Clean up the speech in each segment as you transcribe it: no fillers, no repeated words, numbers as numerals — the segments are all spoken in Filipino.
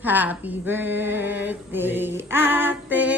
Happy birthday, ate.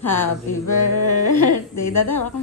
Happy birthday. Dadawa ka.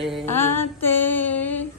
Ate.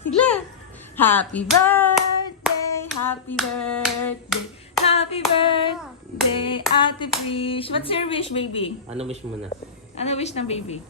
Sigla. Happy birthday, happy birthday, happy birthday, Ate Fish. What's your wish, baby? Ano wish mo na? Ano wish ng baby?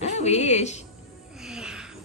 Ano wish?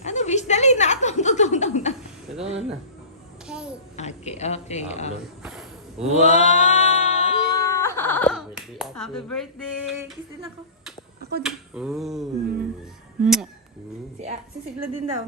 Ano wish? Dali na. Tutunaw na. Ito na. Okay, okay. Wow! Happy birthday. Kiss din ako. Ako din. Si Sigla din daw.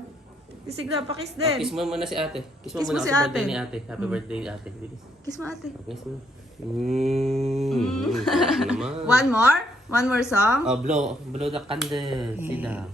Si Sigla, pakis din. Kiss mo muna si ate. Kiss mo Kiss muna mo si sa ate. birthday ni ate. Happy birthday ate. Bilis. Kiss mo, ate. Kiss mo. Naman. One more? One more song? Oh, blow the candle. Sida.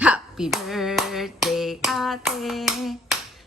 Happy birthday, ate.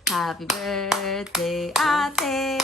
Happy birthday, ate.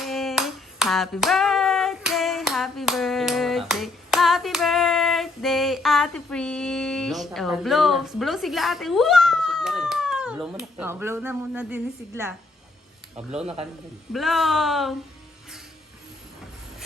Happy birthday, happy birthday. Happy birthday, Ate Frish. Oh, blow. Blow Sigla, ate. Wow! Blow mo na. Oh, blow na muna din ni Sigla. Oh, blow na candle. Blow!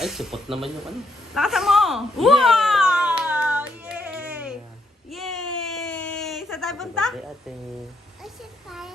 Ay, support naman yung ano. Lakasan mo! Wow! Yay! Yay! Saan tayo punta? Birthday ate.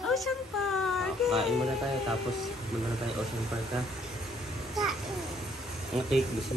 Ocean Park. Yay! Kain muna tayo tapos muna tayo Ocean Park ha. Ang cake gusto mo?